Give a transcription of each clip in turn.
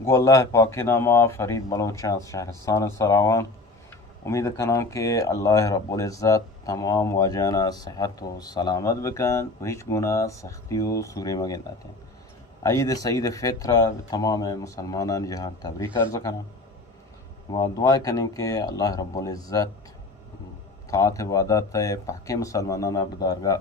گو الله پاکی ناما فرید بلوچ از شهرستان سراوان. امید کنم که الله رب العزت تمام واجانا صحت و سلامت بکن و هیچ گونه سختی و سوری مگن نتن. عید سعید فطر به تمام مسلمانان جهان تبریک عرض کنم و دعا کنیم که الله رب العزت طاعت عبادت پاکی مسلمانان به درگاه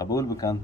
قبول بکن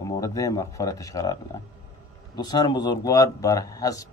و مورد مغفرتش قرار بدن. دوستان بزرگوار، بر حسب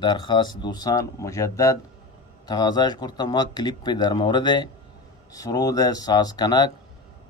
درخواست دوستان مجدد تقاضاش کردم ما کلیپ در مورد سرود سازکنک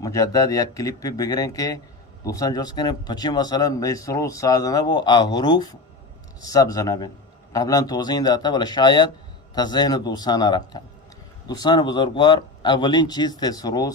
مجدد یک کلیپ بگیرین که دوستان جوز کنیم پچی مثلا به سرود سازنه و حروف سبز نبین. قبلا توضیح داتا ولی شاید تا ذهن دوستان رفته. دوستان بزرگوار، اولین چیز ته سرود،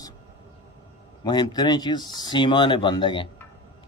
مهمترین چیز سیمان بندگه،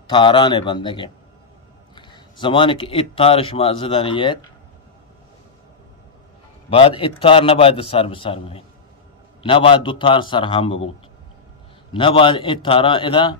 تاران بندگه. زمانی که این تار شما زدنیت بعد این تار نباید سر به سر ببین، نباید دو تار سر هم ببود، نباید این تاران ادا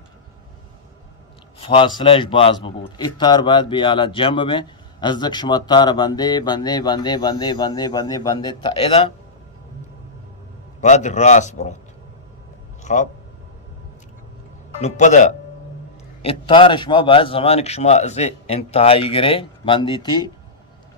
فاصلهش باز ببود. این تار باید به حالت جمع ببین. از دک شما تار بنده بنده بنده بنده بنده بنده بنده تا ادا بعد راست برود. خب نو پدا این تار شما باید زمانی که شما از انتهایی گره بندیتی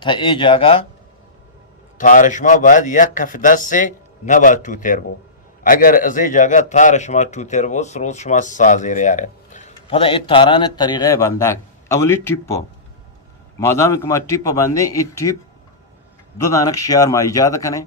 تا ای جاگه تار شما باید یک کف دست سے نباید توتر بو. اگر از ای جاگه تار شما توتر بو سروز شما سازی ریاره. پدا ای تاران طریقه بندگ اولی ٹیپو مادامی که ما ٹیپ بنده ای ٹیپ دو دانک شیار ما ایجاد کنه،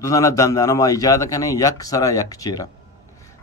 دو دانه دندانه ما ایجاد کنه، یک سرا یک چیره.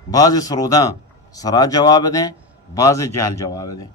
بعضی سرودان سرا جواب ده، بعضی جهل جواب ده.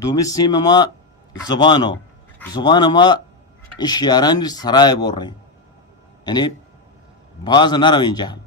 دومی سیم ما زبان ما اشیاران سرای بور رही، یعنی بعض نروین جهل.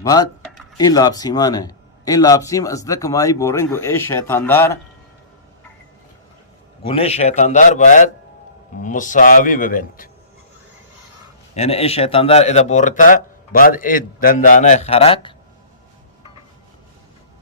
بعد این لابسیمانه، این لابسیم از دک مایی بورین گو ای شیطاندار گونه شیطاندار باید مساوی ببند. یعنی ای شیطاندار ادا بورتا بعد ای دندانه خرک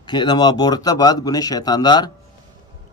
که ادا ما بورتا بعد گونه شیطاندار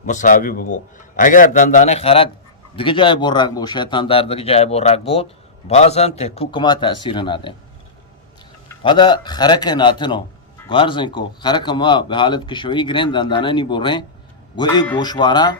مساوی ببو. اگر دندانه خرک دیگه جای بور رک بود، شیطاندار دیگه جای بور رک بود، باز هم تحقیق ما تأثیر نده. حالا خرک ناتنو گارزن کو خرک ما به حالت کشویی گرین دندانه نی بور رहे گوی گوشوارا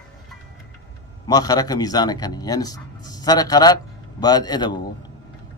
ما خرک میزان کنی، یعنی سر خرک باید ادا بود.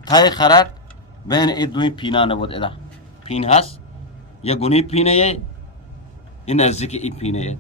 تای خرک بین ای دوی پینا نبود. ادا پین هست یا گونی پینه یه این نزدیک ای پینه یه.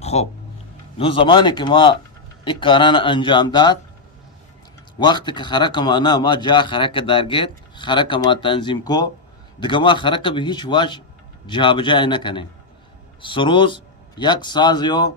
خب نو زمانی که ما این کاران انجام داد، وقتی که خرک ما نه ما جا خرک درگید خرک ما تنظیم کو دیگه ما خرک به هیچ وجه جابجایی نکنه. سروز یک سازیو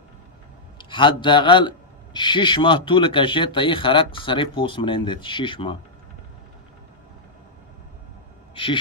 حداقل 6 ماه طول کشید تا این خرک سری پوست منندید. 6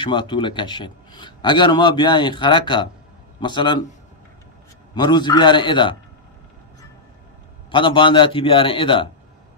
ماه طول کشید. اگر ما بیاین خرک مثلا مروز بیارن ادا پدا بانداتی بیارن ادا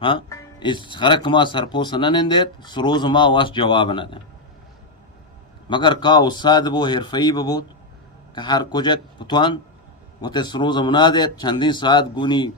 ها اس خرک ما سر پوست ننندید سروز ما واس جواب نده. مگر کا استاد بو حرفه‌ای بود که هر کجا بتوان وقت سروز منادید چندین ساعت گونی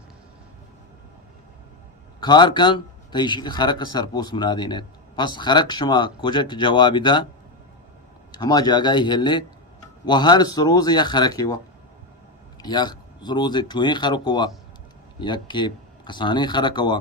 کار کن تا ایشی که خرک سر پوست منادینید. پس خرک شما کجا که جوابی ده هما جاگاهی هلید و هر سروز یا خرکی و یا سروز چوین خرک و یا که قسانی خرک و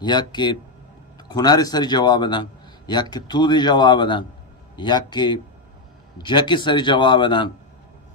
یا که کناری سر جواب دن یا که تودی جواب دن یا که جکی سر جواب دن.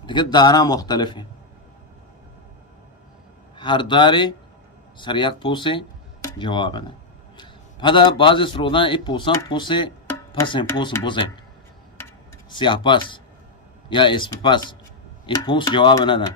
دیگه دارا مختلفه، هر داری سر یک پوسه جواب دن. پدا بعضی سرودان ای پوسان پوسه پسن پوس بوزه سیاه پس یا اسپ پس ای پوس جواب ندن.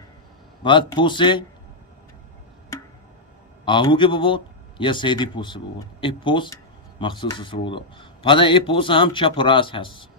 بعد پوسه آهوگه بود یا سیدی پوس بود. ای پوس مخصوص سرودو. پدا ای پوس هم چپ و راست هست.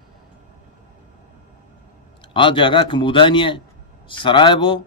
آ جگه که مودانیه سرای بو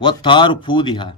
و تار پودی ها.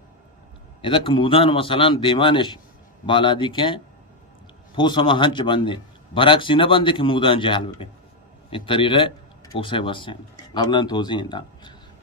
اذا که مودان مثلا دیمانش بالا دی که پوس ما هنچ بنده برعکسی نبنده که مودان جهل ببه. این طریقه پوسه بسته قبلا توضیح دادم.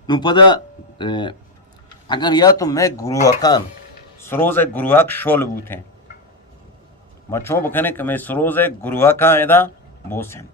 نو پدا اگر یادتون می گروهکان سروز گروهک شل بوده ما چون بکنه که می سروز گروهکان ایدا بوسن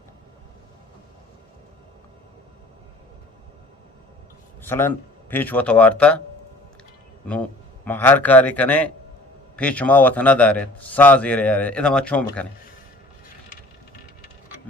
مثلا پیچ و توارتا نو ما هر کاری کنه پیچ ما وطن نداره سازی ریاره ایدا ما چون بکنه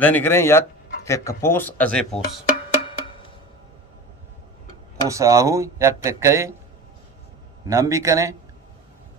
دنگرین یک تک پوس از پوس پوس آهوی یک تکه نم کنه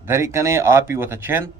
دری کنه آبی و چند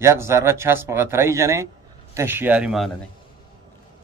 یک ذره چسب قطره‌ای جنه تشیاری مانده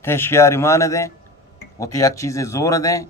تشیاری مانده و یک چیز زور ده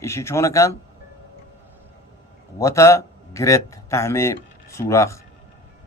ایشی چون کن و تا گرت تحمی سوراخ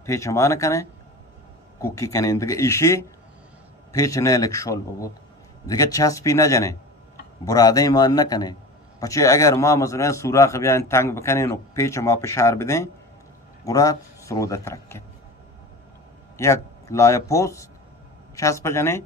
پیچ مان کنه کوکی کنه دیگه ایشی پیچ نیلک شول بود دیگه چسبی نجنه براده ایمان نکنه پچه اگر ما مثلا سوراخ بیان تنگ بکنین و پیچ ما پشار بدین گراد سروده ترکه یک لایه پوست چسب جنه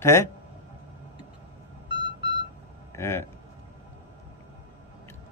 ته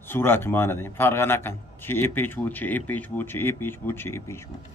سوراخ ایمان دیم فرق نکن چه ای پیچ بود چه ای پیچ بود چه ای پیچ بود چه ای پیچ بود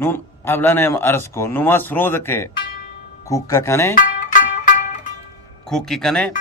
نون قبلا نیم عرض کو نو ما سروده که کوک کنه کوکی کنه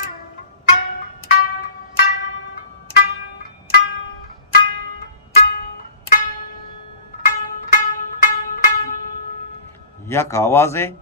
یک آوازه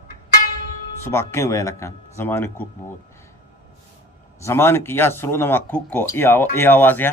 سباکین ویل کن زمان کوک بود زمان که یا سروده ما کوک کو ای آوازه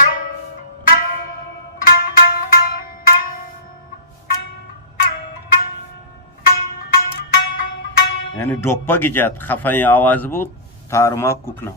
یعنی دوپا گیجت خفای آواز بود تار ما کوک نه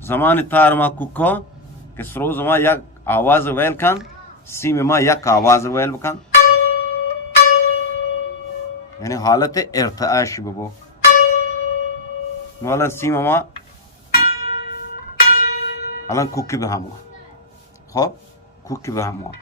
زمان تار ما کوک کو که سروز ما یک آواز ویل کن سیم ما یک آواز ویل بکن یعنی حالت ارتعاش ببو نو الان سیم ما الان کوکی به همون خب کوکی به همون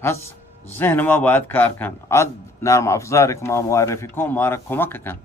پس ذهن ما باید کار کن عاد نرم افزاری که ما معرفی کن ما را کمک کن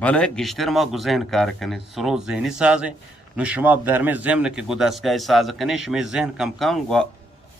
بله گشتر ما گو ذهن کار کنه سروز ذهنی سازه نو شما بدرمی ضمن که گو دستگاه سازه کنه شما ذهن کم کم گو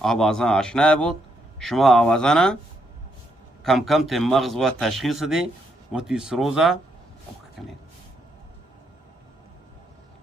آوازان آشنا بود شما آوازان کم کم تی مغز و تشخیص دی و تی سروزا کوک کنید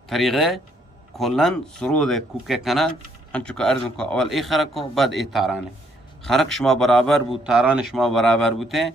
طریقه کلن سرود کوک کنن انچو که ارزم که اول ای خرک کو بعد ای تارانه خرک شما برابر بود تاران شما برابر بوده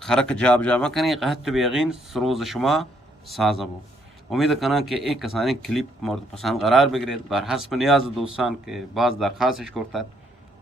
خرک جاب جا مکنی قهت بیغین سروز شما سازه بود امید کنم که یک کسانی کلیپ مورد پسند قرار بگیرید بر حسب نیاز دوستان که باز درخواستش کرده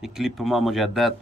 این کلیپ ما مجدد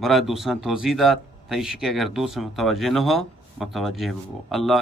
برای دوستان توضیح داد تا ایشی که اگر دوست متوجه نه هو متوجه بگو الله